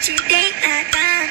te dei nada,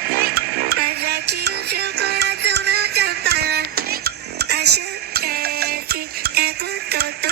mas é que o seu coração não tá para. Acho que esse é por todo,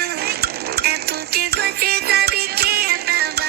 é porque você sabe que é brava.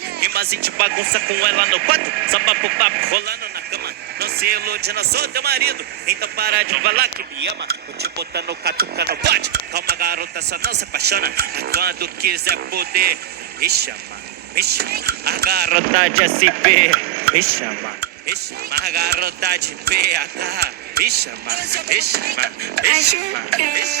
Rimas e te bagunça com ela no quarto, só papo rolando na cama. Não se ilude, não sou teu marido, então para de falar que me ama. Vou te botando catucando, pode. Calma, garota, só não se apaixona. Quando quiser poder, me chama, me chama. A garota de SP, me chama, me chama. A garota de PH, me chama, me chama, me Acho chama, que me esse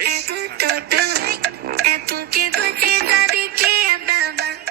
é por todo, é porque você sabe que é brava.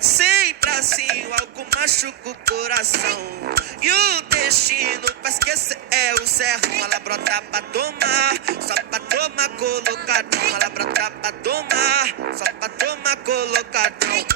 Sempre assim, o álcool machuca o coração. E o destino pra esquecer é o certo. Ela brota pra tomar, só pra tomar colocadão. Ela brota pra tomar, só pra tomar colocadão.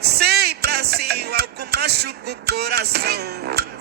Sempre assim, o álcool machuca o coração.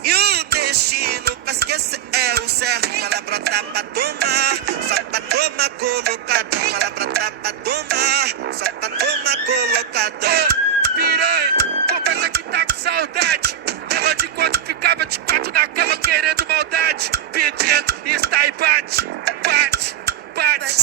E o destino pra esquecer é o certo. Ela brota pra tomar, só pra tomar colocadão. Ela brota pra tomar, só pra tomar colocadão. Piranha, confessa que tá com saudade. Lembra de quando ficava de quatro na cama querendo maldade. Pedindo, está e bate, bate, bate.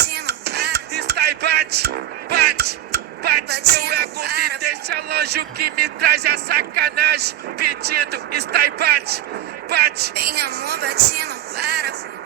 Está e bate, bate, bate. Meu ego me deixa longe, o que me traz é sacanagem. Pedindo, está e bate, bate. Bem amor, bate, não para.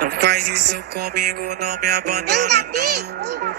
Não faz isso comigo, não me abandona não.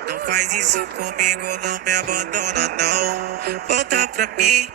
Não faz isso comigo, não me abandona não. Volta pra mim,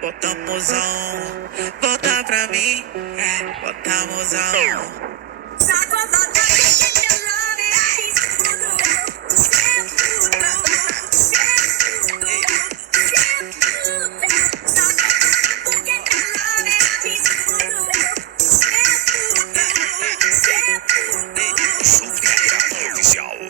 volta mozão. Volta pra mim, volta mozão.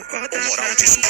Volta pra mim,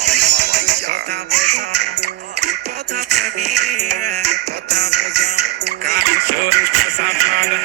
volta mozão. Volta pra mim, volta mozão. Cachorro, safada,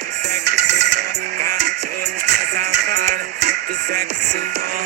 do sexo bom. Cachorro, safada, do sexo bom.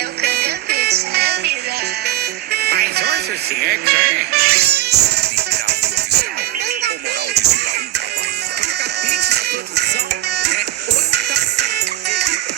Eu quero ver na vida. Mas hoje sim é quem? O moral de Subaúma,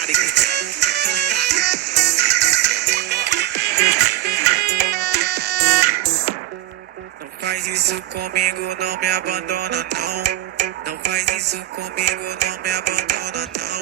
Bahia. Não faz isso comigo, não me abandona não. Não faz isso comigo, não me abandona não.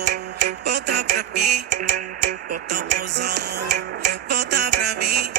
Volta pra mim, volta mozão. Volta pra mim,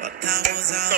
volta mozão.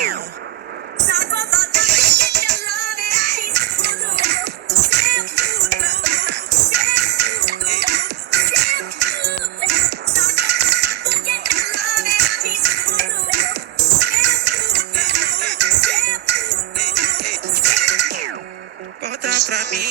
Volta pra mim,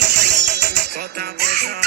volta mozão.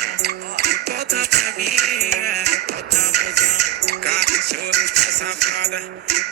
Volta pra mim, volta mozão. Cachorro, safada,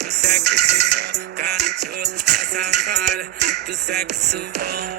do sexo bom. Cachorro, safada, do sexo bom.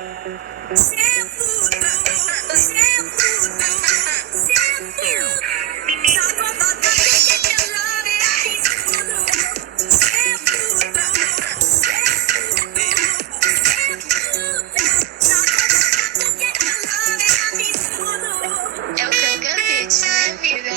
Eu quero ver na vida.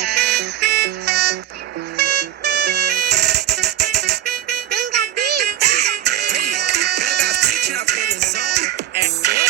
Na produção é outra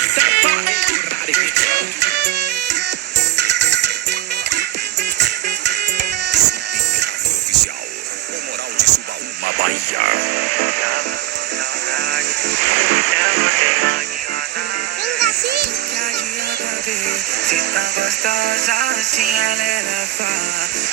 Oficial. O moral de Subaúma, Bahia. Que adianta ver se tá gostosa assim ela é leva.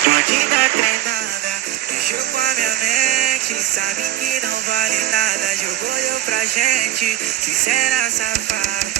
Bandida treinada, mexeu com a minha mente. Sabe que não vale nada, jogou eu pra gente. Sincera, safada,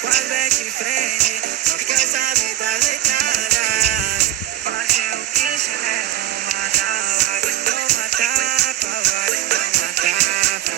quase bem de frente. Não quer saber das leitadas. Fazer o que se leva uma tapa. Toma tapa, vai, toma tapa.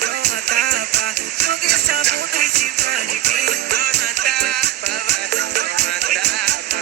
Toma tapa, jogue essa bunda em cima de mim. Toma tapa, vai, toma tapa.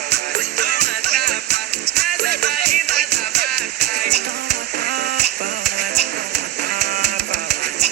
Toma tapa, essa barriga da vaca. Toma tapa, vai, toma tapa.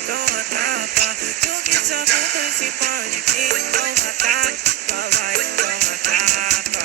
Toma tapa, jogue essa bunda em cima de mim. Toma tapa, vai, toma tapa.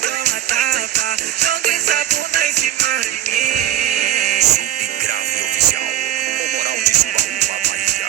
Toma tapa, jogue essa bunda em cima de mim. Subgrave Oficial. O moral de Subaúma, Bahia.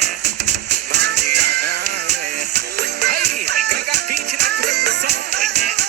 Aí, pega 20 na produção.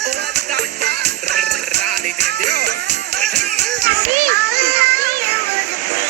Outra parada, entendeu?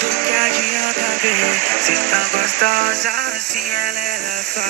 Do que adianta ver se tá gostosa assim ela é leva.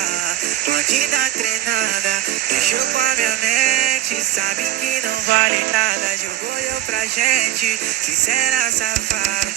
Bandida treinada, mexeu com a minha mente. Sabe que não vale nada, jogou eu pra gente. Sincera, safada,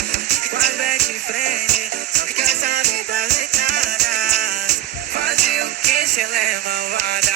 quase bem de frente. Não quer saber das leitadas. Fazer o que se ela é malvada.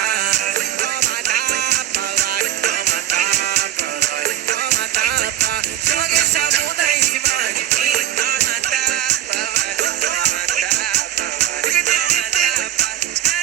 Toma tapa, vai, toma tapa, vai, toma tapa. Joga essa bunda em cima de mim. Toma tapa, vai, toma tapa, vai, toma tapa.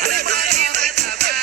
Olha a barriga da vaca.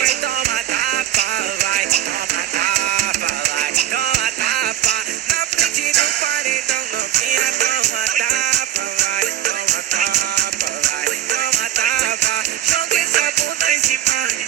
Oi, toma tapa, vai, toma tapa, vai, toma tapa. Na frente do paredão, novinha, toma tapa, vai, toma tapa, vai, toma tapa. Joga essa bunda em cima de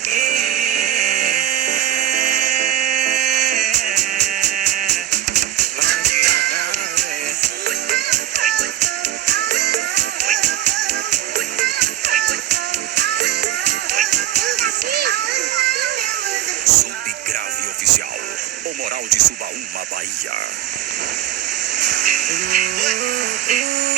Moral de Subaúma, Bahia.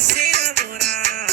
Sem namorar,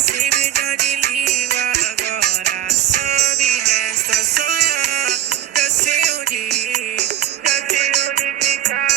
sem beijar de língua agora. Só me resta sonhar. Já sei onde ir, já sei onde ficar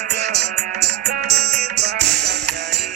agora. Só me basta cair.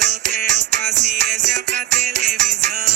Não tenho paciência pra televisão.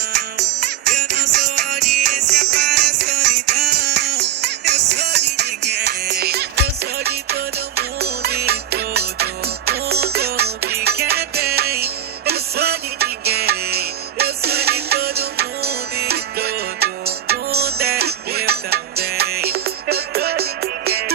Eu não sou audiência para a solidão. Eu sou de ninguém, eu sou de todo mundo e todo mundo me quer bem. Eu sou de ninguém, eu sou de todo mundo e todo mundo é meu também. Eu sou de ninguém,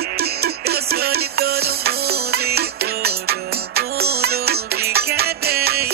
eu sou de todo mundo e todo mundo me quer bem.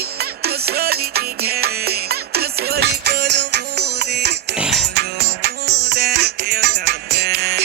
Eu sou de ninguém, eu sou de todo mundo e todo mundo é meu também.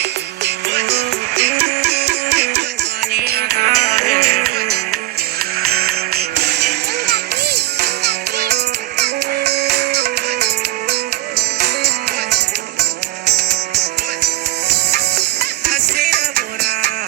Sem namorar,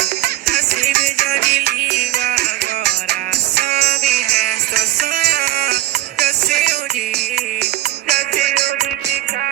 sem beijar de língua agora. Só me resta sonhar. Já sei onde ir, já sei onde ficar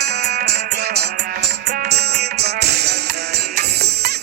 agora. Só me basta cair.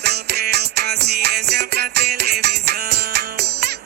Não tenho paciência pra televisão.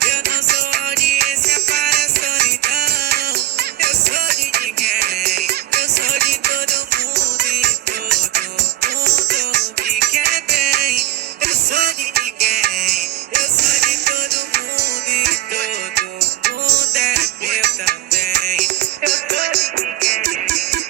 Eu não sou audiência para a solidão. Eu sou de ninguém, eu sou de todo mundo e todo mundo me quer bem. Eu sou de ninguém, eu sou de todo mundo e todo mundo é meu também. Eu sou de ninguém,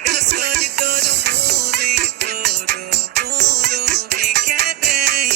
eu sou de todo mundo e todo mundo me quer bem.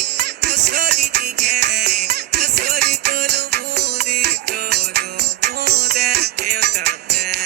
Eu sou de ninguém, eu sou de todo mundo e todo mundo é meu também.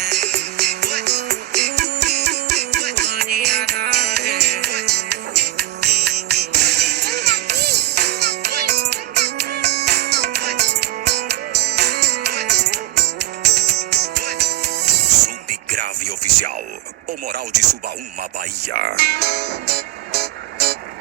Subgrave Oficial. O Moral de Subaúma, Bahia.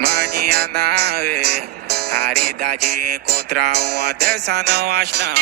Maninha nave, raridade encontrar uma dessa não acho não.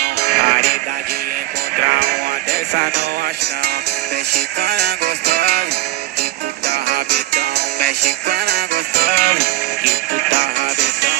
Raridade encontrar uma dessa não acho não. Mexicana gostosa, que puta rabetão. Mexicana gostosa, que puta rabetão.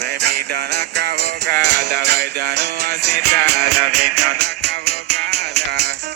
Vem me dando a cavalgada, vai dando uma sentada, vem dando a cavalgada,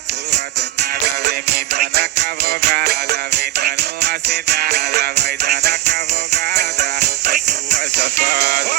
sua danada, vem me dando a cavalgada, vem dando uma sentada, vai dando a cavalgada, a sua safada.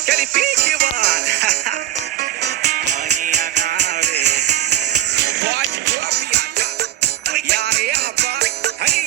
Aquele pique, mano. Maninha nave, pode copiar, e aí, rapaz, aí,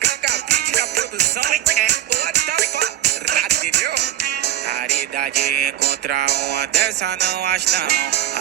canga beat da produção, é outra parada, entendeu? Raridade encontrar uma dessa não acho não.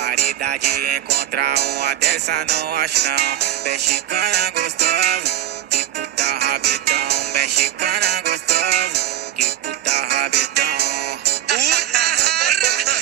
Raridade encontrar uma dessa não acho não. Mexicana gostosa, que puta rabetão. Mexicana gostosa, que puta rabetão. Puta mexicana,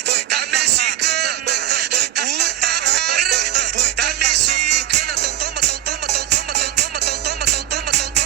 puta mexicana. Toma, toma, toma, toma, toma, toma, toma, toma,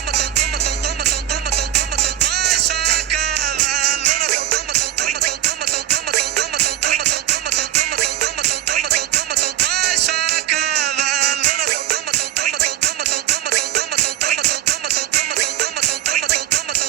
toma, toma, toma, vai chacavalando. Toma, toma, toma, toma, toma, toma, toma, vai chacavalando. Toma, toma, toma, toma, toma, toma, toma, toma, toma,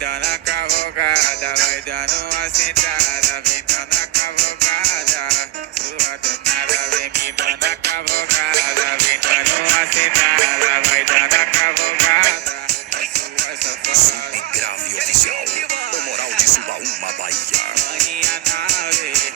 dando a cavalgada, vai dando uma sentada, vem dando a cavalgada. Sua danada vem me dando a cavalgada, vem dando uma sentada, vai dando a cavalgada. A sua safada. Subgrave Oficial, o moral de Subaúma, Bahia. Maninha nave,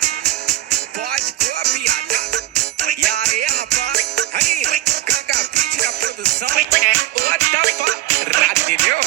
pode copiar, tá? E aí, rapaz? Aí, Ganga Beat na produção, é outra parada, entendeu?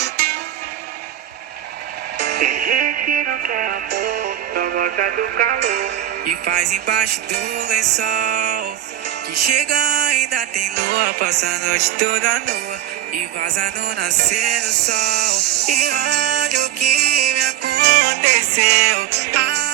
Tem gente que não quer amor, só gosta do calor. E faz embaixo do lençol, que chega ainda tem lua, passa a noite toda nua e vaza no nascer do sol. E olha o que me aconteceu,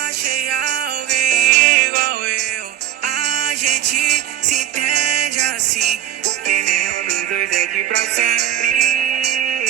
achei alguém igual eu. A gente se entende assim, porque nenhum dos dois é de pra sempre.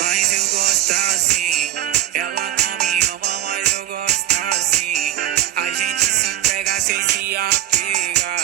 Mas eu gosto assim, ela não me ama, mas eu gosto assim. A gente se pega sem se apegar,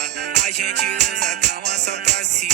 a gente usa a cama só pra se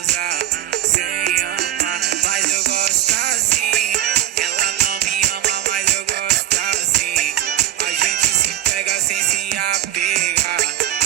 usar, sem amar, mas eu gosto assim. Ela não me ama, mas eu gosto assim. A gente se pega sem se apegar,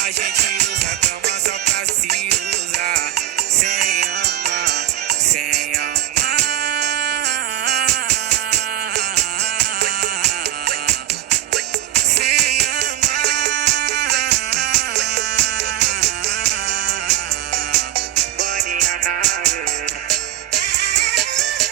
a gente usa a cama só pra se usar, sem amar, sem amar. Sem Maninha nave,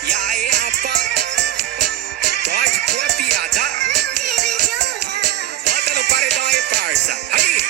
E aí, rapaz, pode copiar, tá? Bota no paredão aí, parça. Aí,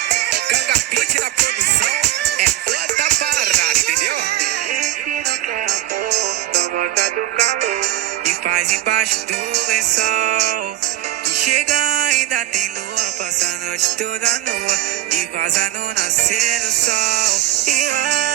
Ganga Beat na produção, é outra parada, entendeu? tem gente que não quer amor, só gosta do calor. E faz embaixo do lençol, que chega ainda tem lua, passa a noite toda nua e vaza no nascer do sol. E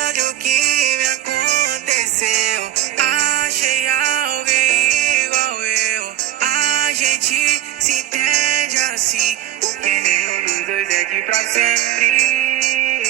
olha o que me aconteceu, achei alguém igual eu. A gente se entende assim, porque nenhum dos dois é de pra sempre.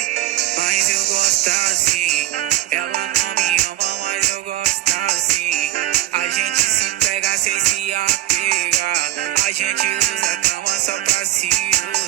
Mas eu gosto assim, ela não me ama, mas eu gosto assim. A gente se pega sem se apegar, a gente usa a cama só pra se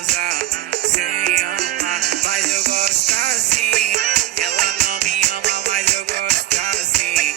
usar, sem amar, mas eu gosto assim. Ela não me ama, mas eu gosto assim.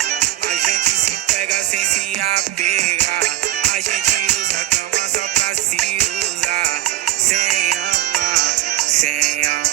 A gente se pega sem se apegar, a gente usa a cama só pra se usar, sem amar, sem amar.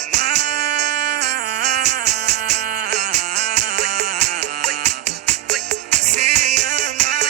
Sem amar.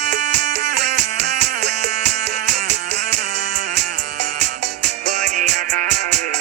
Maninha nave,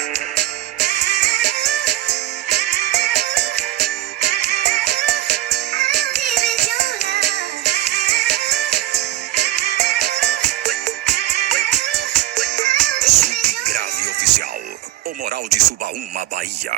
Subgrave Oficial, o moral de Subaúma, Bahia.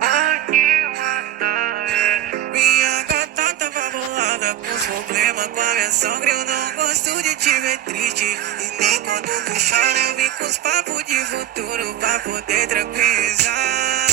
aqui uma nave. Minha gata tava bolada com os problemas com a minha sogra. Eu não gosto de te ver triste, e nem quando tu chora eu vim com os papos de futuro pra poder tranquilizar.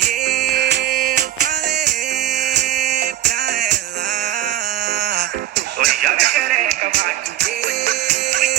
E eu falei pra ela, Hoje já me xereca, vai.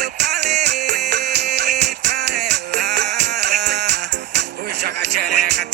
eu falei pra ela, hoje joga xereca,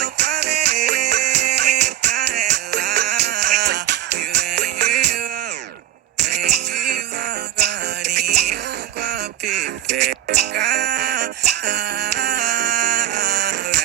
eu falei pra ela, vem devagarinho com a pepeca,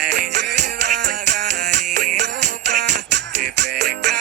vem devagarinho com a pepeca.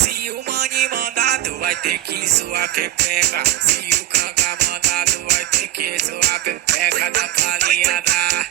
Se o mani mandar, tu vai ter que suar pepeca. Se o Ganga mandar, tu vai ter que suar pepeca. Da palhinha da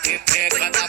pepeca, da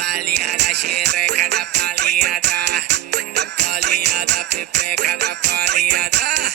palhinha da xereca, da palhinha da pepeca, da palhinha da xereca, da palhinha da pepeca,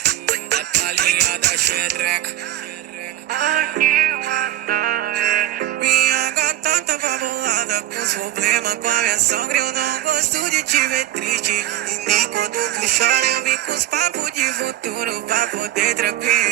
da palhinha da xereca. Aqui uma nave. Minha gata tava bolada com os problemas com a minha sogra. Eu não gosto de te ver triste, e nem quando tu chora eu vim com os papos de futuro pra poder tranquilizar.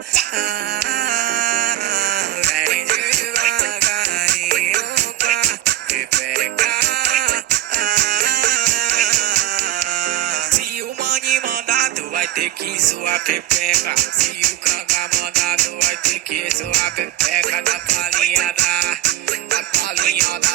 Vem devagarinho pra pepeca. Se o mani mandar, tu vai ter que suar pepeca. Se o canga mandar, tu vai ter que suar pepeca. Da palhinha da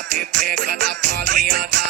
pepeca, da palhinha da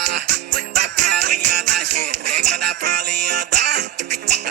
xereca, da palhinha da pepeca,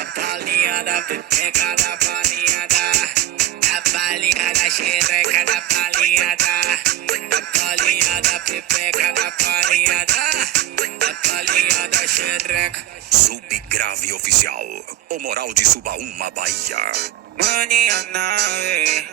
da palhinha da xereca, da palhinha da pepeca, da palhinha da xereca. Subgrave Oficial. O Moral de Subaúma, Bahia. Maninha nave,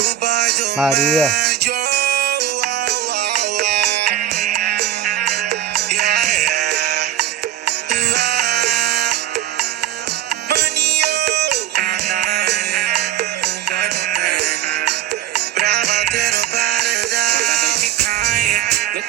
o bar do Maria. médio.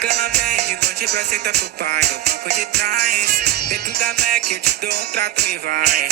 Ela vem de noite pra sentar pro pai no banco de trás. Dentro da Mac eu te dou um trato e vai.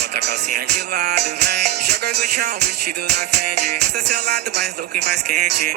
Bota a calcinha de lado, vem. Joga no chão, vestido da Fendi. Essa é seu lado mais louco e mais quente.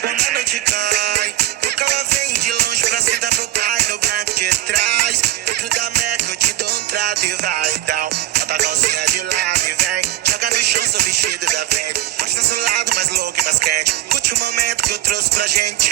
Quando a noite cai, porque ela vem de longe pra sentar pro pai no banco de trás. Dentro da Mac eu te dou um trato e vai. Então, bota a calcinha de lado e vem. Joga no chão, seu vestido da Fendi. Mostra seu lado mais louco e mais quente. Curte o momento que eu trouxe pra gente.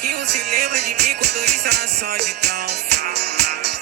Que você lembra de mim quando está só de tão.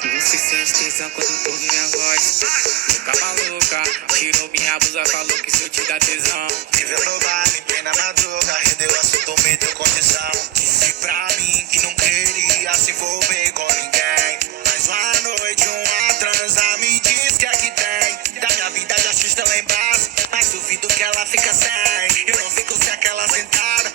Você sente tesão quando ouve minha voz. Louca maluca, tirou minha blusa, falou que se eu te dar tesão. Viveu no baile, plena madruga, rendeu assunto, me deu condição. Disse pra mim que não queria se envolver com ninguém. Mas uma noite, uma transa, me diz que aqui tem. Da minha vida já xista lá embaixo, mas duvido que ela fica sem. Eu não fico sem aquela sentada,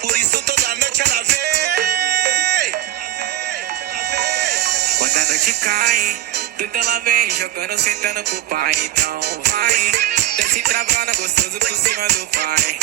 por isso toda noite ela vem. Quando a noite cai, tudo ela vem jogando, sentando pro pai. Então vai, desce travada, gostoso por cima do pai.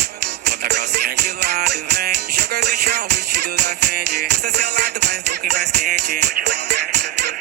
Bota a calcinha de lado, vem. Joga no chão, vestido da Fendi. Esse é seu lado mais louco e mais quente.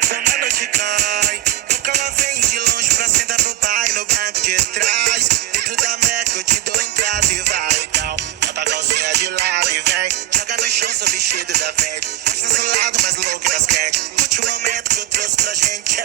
Quando a noite cai, nunca ela vem de longe pra sentar pro pai no banco de trás. Dentro da Mac eu te dou entrada e vai. Então, bota a calcinha de lado e vem. Joga no chão, seu vestido da Fendi. Mostra seu lado mais louco e mais quente. Curte o momento que eu trouxe pra gente.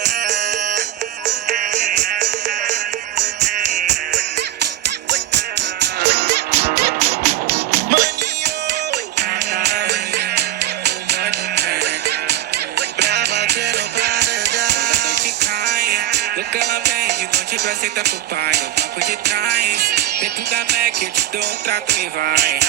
Ela vem de noite pra sentar pro pai no banco de trás. Dentro da Mac eu te dou um trato e vai.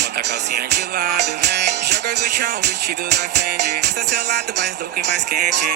Bota a calcinha de lado, vem. Joga no chão, vestido da Fendi. Esse é seu lado mais louco e mais quente.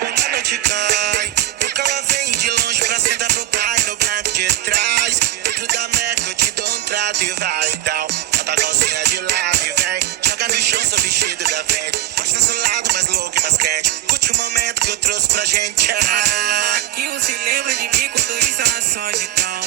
Quando a noite cai, nunca ela vem de longe pra sentar pro pai no banco de trás. Dentro da Mac eu te dou um trato e vai. Então, bota a calcinha de lado e vem. Joga no chão, seu vestido da Fendi. Mostra seu lado mais louco e mais quente. Curte o momento que eu trouxe pra gente. Que você lembra de mim quando está só de tão.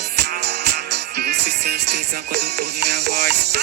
Você sente tesão quando ouve minha voz.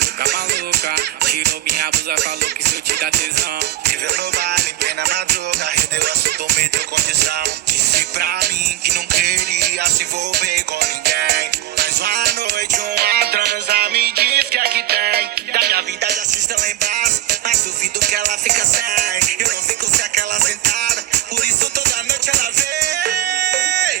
Louca maluca, tirou minha blusa, falou que se eu te dar tesão. Viveu no baile, plena madruga, rendeu assunto, me deu condição. Disse pra mim que não queria se envolver com ninguém. Mas uma noite, uma transa, me diz que aqui tem. Da minha vida já assista lá embaixo, mas duvido que ela fica sem. Eu não fico sem aquela sentada, por isso toda noite ela vem.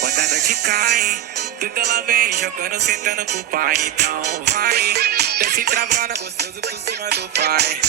Quando a noite cai, tudo ela vem jogando, sentando pro pai. Então vai, desce travada, gostoso por cima do pai.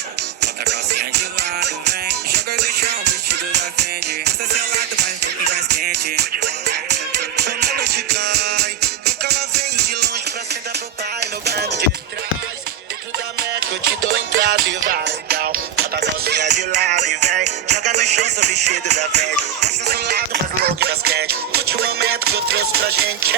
Bota a calcinha de lado, vem. Joga no chão, vestido da Fendi. Esse é seu lado mais louco e mais quente. Quando a noite cai, nunca ela vem de longe pra sentar pro pai no banco de trás. Dentro da Mac eu te dou entrada e vai. Então, bota a calcinha de lado e vem. Joga no chão, seu vestido da Fendi. Mostra seu lado mais louco e mais quente. Curte o momento que eu trouxe pra gente.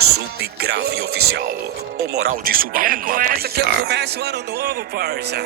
Subgrave Oficial. O Moral de É Subaúma, com essa que eu Bahia. começo o ano novo, parça.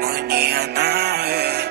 Maninha nave,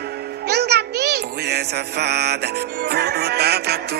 Gabi. mulher safada, vou mandar pra tu.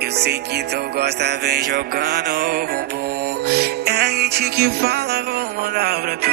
Eu sei que tu gosta, vem jogando o bumbum. É hit que fala, vou mandar pra tu.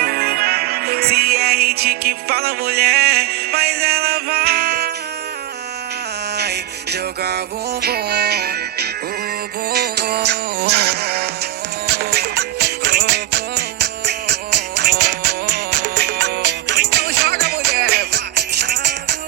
Se é hit que fala, mulher, mas ela vai jogar bumbum, o bumbum. Então joga, mulher, vai. Joga o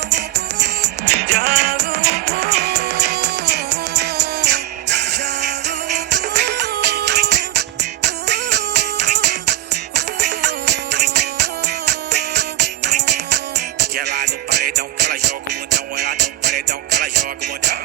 bumbum, joga o bumbum, joga o bumbum. E ela no paredão que ela joga o mundão, ela no paredão que ela joga o mundão.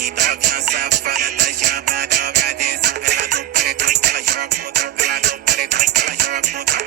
E novinha safada tá chamando minha atenção, ela no paredão que ela joga o mundão, ela no paredão que ela joga o mundão.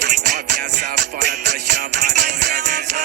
E novinha safada tá chamando minha atenção.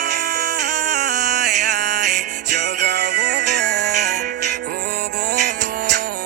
Ai, ai, joga o bumbum, o bumbum,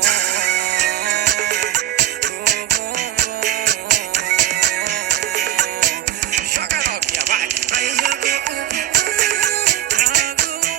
o bumbum. Joga novinha, vai, vai, joga o bumbum, joga o bumbum,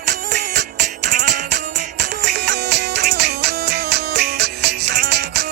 joga o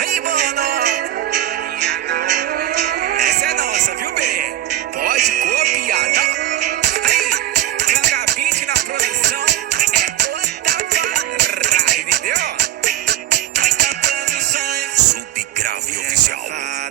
Aí, mano! Essa é nossa, viu, bem? Pode copiar, tá? Aí, Ganga Beat na produção é outra barra, entendeu? Muita produções. Subgrave Oficial,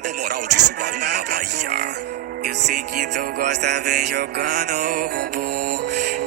o moral de Subaúma, Bahia. Eu sei que tu gosta, vem jogando o bumbum.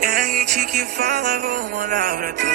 É hit que fala, vou mandar pra tu.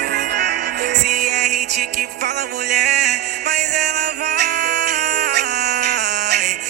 Se é hit que fala, mulher, mas ela vai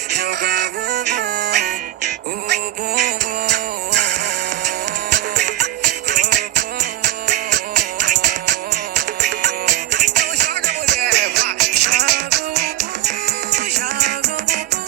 jogar bumbum, o bumbum. Então joga, mulher, vai. Joga o bumbum, joga o bumbum,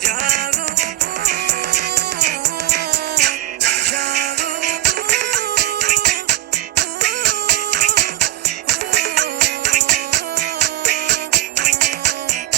joga o bumbum, joga o bumbum.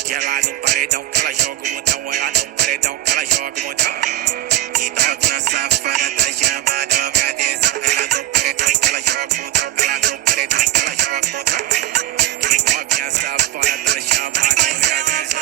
Que ela no paredão que ela joga o mundão, ela no paredão que ela joga o mundão. E novinha safada tá chamando minha atenção, ela no paredão que ela joga o mundão, ela no paredão que ela joga o mundão. E novinha safada tá chamando minha atenção.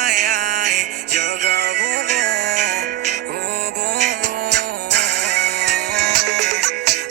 Ai, ai, joga o bumbum, o bumbum,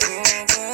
o bumbum.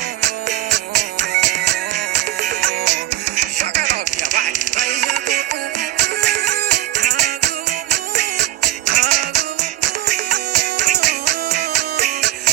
Joga novinha, vai, vai, joga o bumbum, joga o bumbum, joga o bumbum,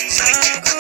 joga o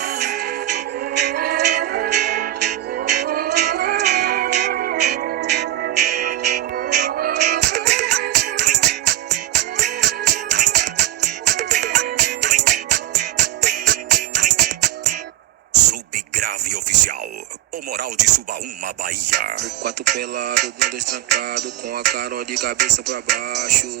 Subgrave Oficial, o moral de Subaúma, Bahia. No quarto pelado, no dois trancado, com a Carol de cabeça pra baixo.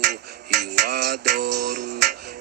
Eu adoro,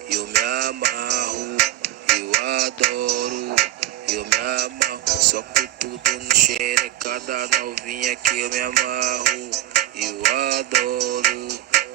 eu me amarro, eu adoro, eu me amarro. Só que tudo no xerecada novinha que eu me amarro. Eu adoro,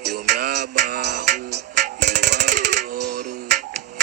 eu me amarro, eu adoro,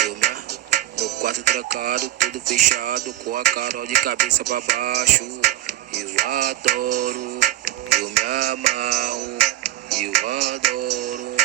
eu me amarro. No quarto trancado, tudo fechado, com a Carol de cabeça pra baixo. Eu adoro, eu me amarro, eu adoro,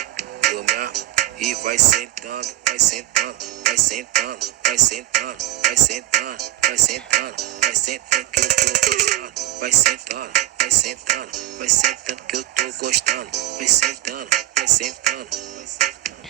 eu me amarro. E vai sentando, vai sentando, vai sentando, vai sentando, vai sentando, vai sentando, vai sentando que eu tô gostando. Vai sentando, vai sentando, vai sentando que eu tô gostando. Vai sentando, vai sentando, vai sentando.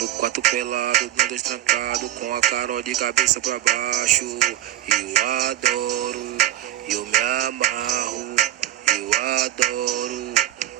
No quarto pelado, no dois trancado, com a Carol de cabeça pra baixo. Eu adoro, eu me amarro, eu adoro,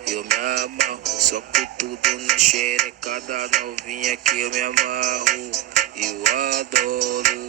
eu me amarro. Só que tudo na xerecada novinha que eu me amarro. Eu adoro,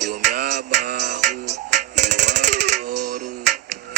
eu me amarro, eu adoro,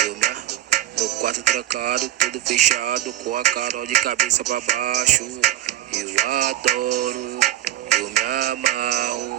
eu me amarro. No quarto trancado, tudo fechado, com a Carol de cabeça pra baixo. Eu adoro, eu me amarro,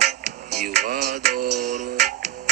eu adoro,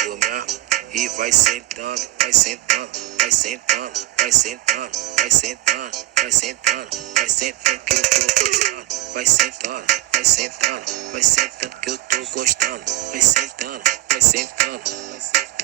eu me amarro. E vai sentando, vai sentando, vai sentando, vai sentando, vai sentando, vai sentando, vai sentando que eu tô gostando. Vai sentando, vai sentando, vai sentando que eu tô gostando. Vai sentando, vai sentando, vai sentando, vai sentando.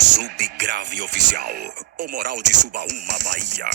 Subgrave Oficial, o Moral de Subaúma, Bahia.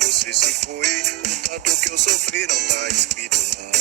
Você se foi, o tanto que eu sofri não tá escrito não.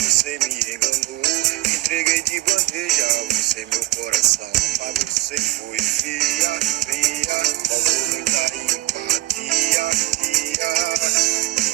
Você me enganou, entreguei de bandeja, você meu coração. Mas você foi fria, fria, falou muita empatia,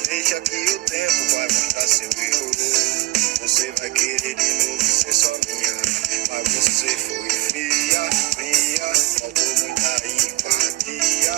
deixa que o tempo vai mostrar seu erro. Você vai querer de novo ser só minha. Mas você foi fria, fria, faltou muita empatia,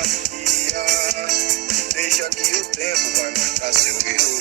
deixa que o tempo vai mostrar seu erro.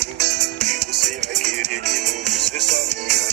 E você vai querer de novo ser só minha.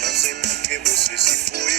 Não sei por que você se foi,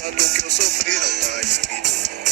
tanto que eu sofri não tá escrito não.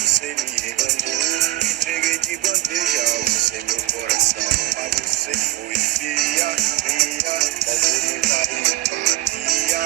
Você me enganou, entreguei de bandeja, você meu coração. Mas você foi fria, fria, faltou muita empatia,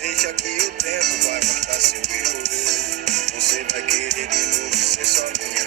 deixa que o tempo vai mostrar seu erro. Você vai querer de novo ser só minha.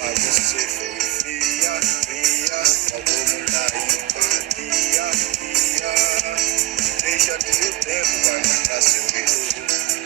Mas você foi fria, fria, faltou muita empatia, deixa que o tempo vai mostrar seu erro.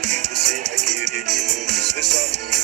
E você vai querer de novo ser só minha.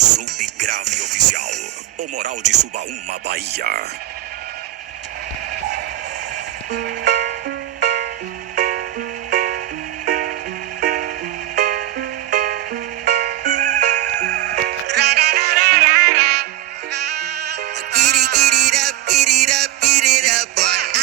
Subgrave Oficial, o Moral de Subaúma, Bahia.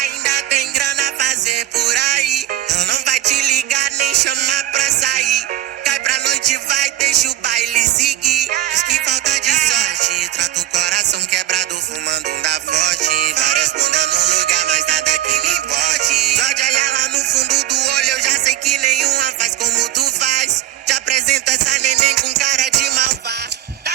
Ainda tem grana a fazer por aí. Ela não vai te ligar nem chamar pra sair. Cai pra noite, vai, deixa o baile seguir. Diz que falta de sorte, trata o coração quebrado, fumando um da forte. Várias bundas no lugar, mas nada que me importe. Só de olhar lá no fundo do olho, eu já sei que nenhuma faz como tu faz. Te apresento essa neném com cara de malvada.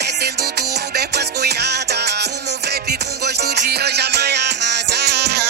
Descendo do Uber com as cunhadas. Fumo vape com gosto de hoje, amanhã arrasa.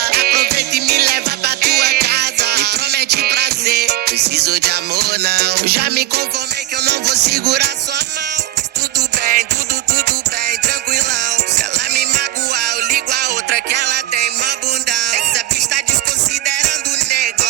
Aproveita e me leva pra tua casa. Me promete prazer, preciso de amor não. Eu já me conformei que eu não vou segurar sua mão. Tudo bem, tudo bem, tranquilão. Se ela me magoar, eu ligo a outra que ela tem mó bundão. Essa bicha tá desconsiderando o nego.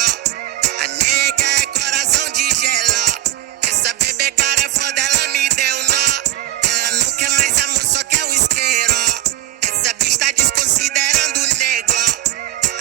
A nega é coração de gelo. Essa bebê cara é foda, ela me deu nó. Ela não quer mais amor, só quer o isqueiro. Essa bicha tá desconsiderando o nego.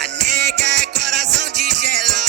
A nega é coração de gelo.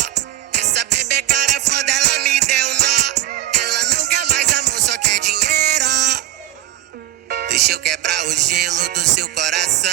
Essa bebê cara é foda, ela me deu nó. Ela não quer mais amor, só quer dinheiro. Deixa eu quebrar o gelo do seu coração.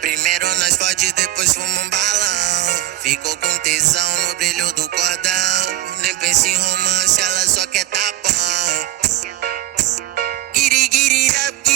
Primeiro nós fode, depois fuma um balão. Ficou com tesão no brilho do cordão. Nem pensa em romance, ela só quer tapão. Get it up,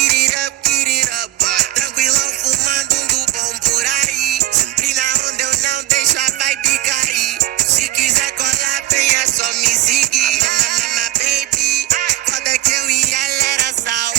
tranquilão fumando um do bom por aí. Sempre na onda eu não deixo a vibe cair. Se quiser colar bem é só me seguir. Mama baby, foda que eu e ela era sal.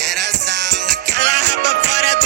Aquela raba fora do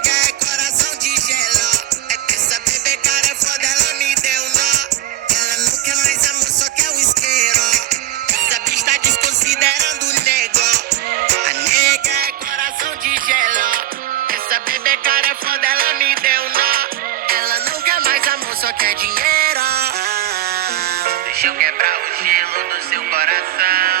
pra o gelo do seu coração.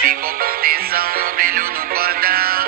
Ficou com tesão no brilho do cordão.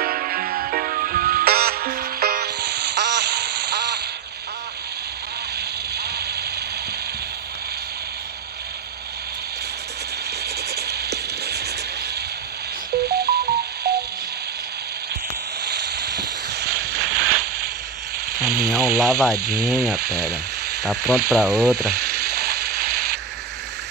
Caminhão lavadinha, pera. Tá pronto pra outra.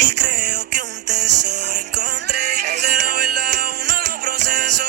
Y creo que un tesoro encontré. Será verdad, uno lo proceso.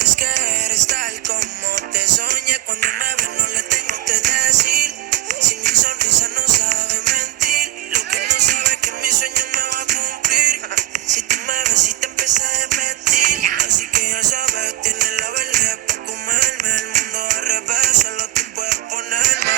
Es que eres tal como te soñé. Cuando me ves no le tengo que decir. Si mi sonrisa no sabe mentir. Lo que no sabe es que mi sueño me va a cumplir. Si tú me ves y te empieza a repetir. Así que ya sabes, tienes la verdad para comerme. El mundo al revés, solo tú puedes ponerme.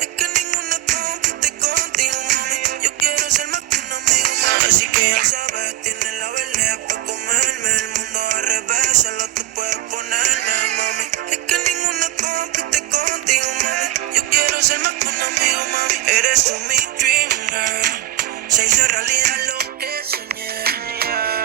Es que ninguna compite contigo, mami. Yo quiero ser más que un amigo, mami. Así que ya sabes, tienes la verdad para comerme. El mundo al revés, solo tú puedes ponerme, mami. Es que ninguna compite contigo, mami. Yo quiero ser más que un amigo, mami. Eres tú mi dream girl. Se hizo realidad lo que soñé.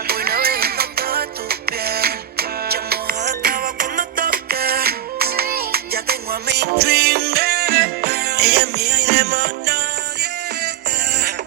Voy navegando toda tu piel. Ya mojada estaba cuando toqué. Ya tengo a mi dream girl. Ella es mía y de más nadie.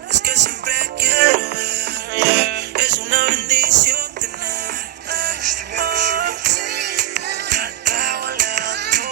Es que siempre quiero ver. Es una bendición tener. Cacao, Alejandro.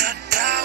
Cacao.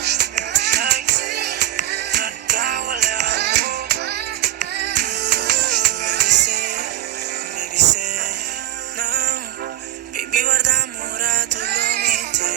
Cacao, Alejandro. Baby say, no. Baby guarda amor a tu lumite.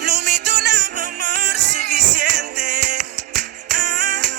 Lumito no amor suficiente.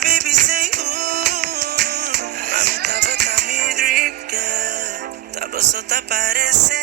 Baby say, mami está mi dream girl. Tapa sota parece.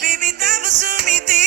Baby tapa so mi ti.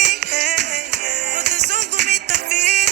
Porque son gumita feel.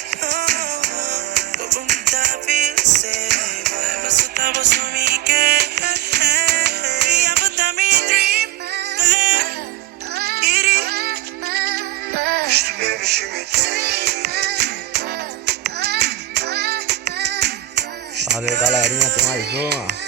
Gumita feel say. Tapa so mi que. Y ya bota mi dream girl. Valeu, galerinha. Tem mais uma.